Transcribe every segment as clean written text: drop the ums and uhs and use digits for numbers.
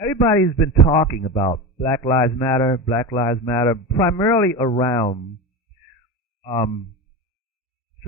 Everybody's been talking about Black Lives Matter, primarily around um,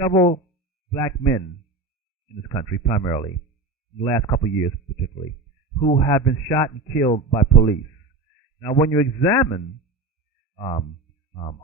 several black men in this country, primarily, in the last couple of years particularly, who have been shot and killed by police. Now, when you examine um,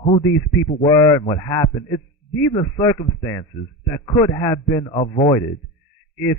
who these people were and what happened, these are circumstances that could have been avoided if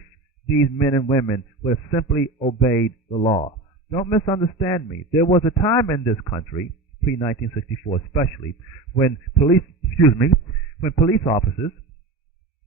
these men and women would have simply obeyed the law. Don't misunderstand me. There was a time in this country, pre-1964 especially, when when police officers,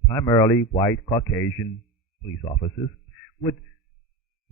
primarily white, Caucasian police officers, would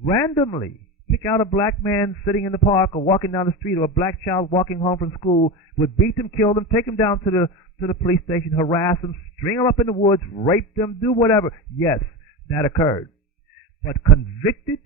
randomly pick out a black man sitting in the park or walking down the street, or a black child walking home from school, would beat them, kill them, take them down to the police station, harass them, string them up in the woods, rape them, do whatever. Yes, that occurred. But convicted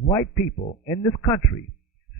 white people in this country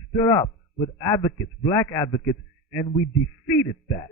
stood up with advocates, black advocates, and we defeated that.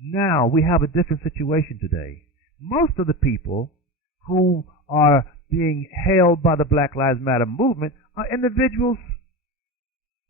Now we have a different situation today. Most of the people who are being hailed by the Black Lives Matter movement are individuals,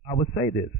I would say this,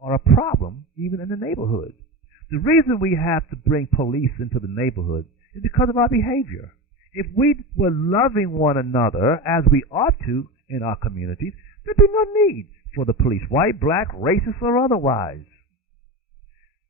are a problem even in the neighborhood. The reason we have to bring police into the neighborhood is because of our behavior. If we were loving one another as we ought to in our communities, there'd be no need for the police, white, black, racist, or otherwise.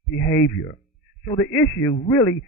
Behavior. So the issue really,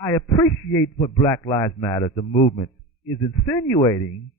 I appreciate what Black Lives Matter, the movement, is insinuating,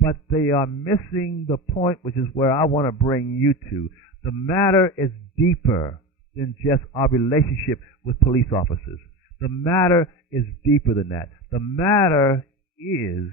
but they are missing the point, which is where I want to bring you to. The matter is deeper than just our relationship with police officers. The matter is deeper than that. The matter is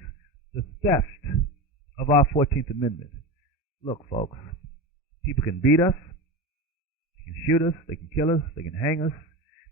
the theft of our 14th Amendment. Look, folks, people can beat us, they can shoot us, they can kill us, they can hang us,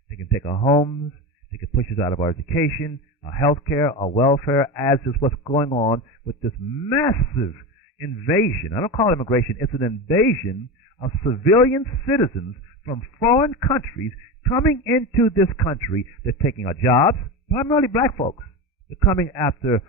they can take our homes, they can push us out of our education, our health care, our welfare, as is what's going on with this massive invasion. I don't call it immigration, it's an invasion of civilian citizens from foreign countries coming into this country. They're taking our jobs, primarily black folks. They're coming after,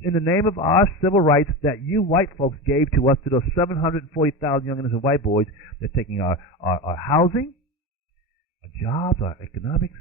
in the name of our civil rights that you white folks gave to us, to those 740,000 young and white boys. They're taking our housing, our jobs, our economics,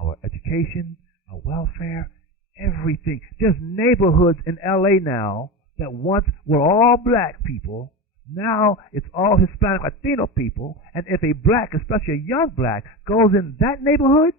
our education, our welfare, everything. There's neighborhoods in L.A. now that once were all black people. Now it's all Hispanic, Latino people. And if a black, especially a young black, goes in that neighborhood,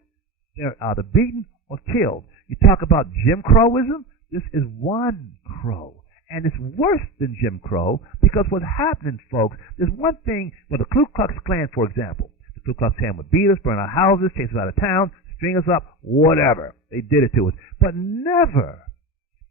they're either beaten or killed. You talk about Jim Crowism. This is one crow. And it's worse than Jim Crow, because what's happening, folks, there's one thing, well, the Ku Klux Klan, for example. The Ku Klux Klan would beat us, burn our houses, chase us out of town, string us up, whatever. They did it to us. But never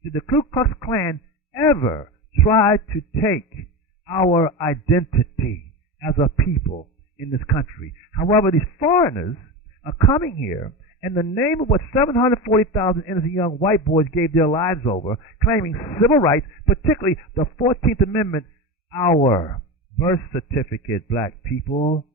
did the Ku Klux Klan ever try to take our identity as a people in this country. However, these foreigners are coming here in the name of what 740,000 innocent young white boys gave their lives over, claiming civil rights, particularly the 14th Amendment, our birth certificate, black people.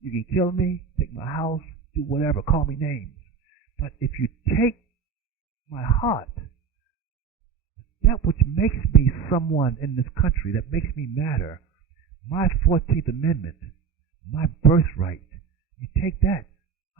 You can kill me, take my house, do whatever, call me names. But if you take my heart, that which makes me someone in this country, that makes me matter, my 14th Amendment, my birthright, you take that,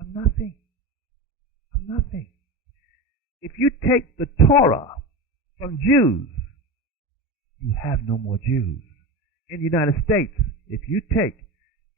I'm nothing. I'm nothing. If you take the Torah from Jews, you have no more Jews. In the United States, if you take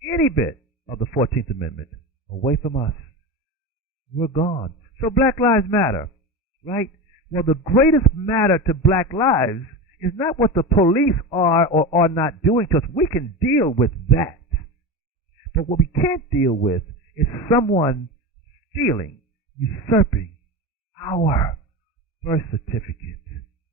any bit of the 14th Amendment away from us, we're gone. So Black Lives Matter, right? Well, the greatest matter to black lives is not what the police are or are not doing to us. We can deal with that. But what we can't deal with is someone stealing, usurping our birth certificate,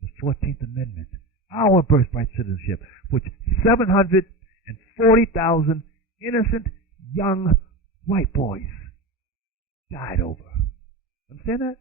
the 14th Amendment, our birthright citizenship, which 740,000 innocent young white boys died over. Understand that?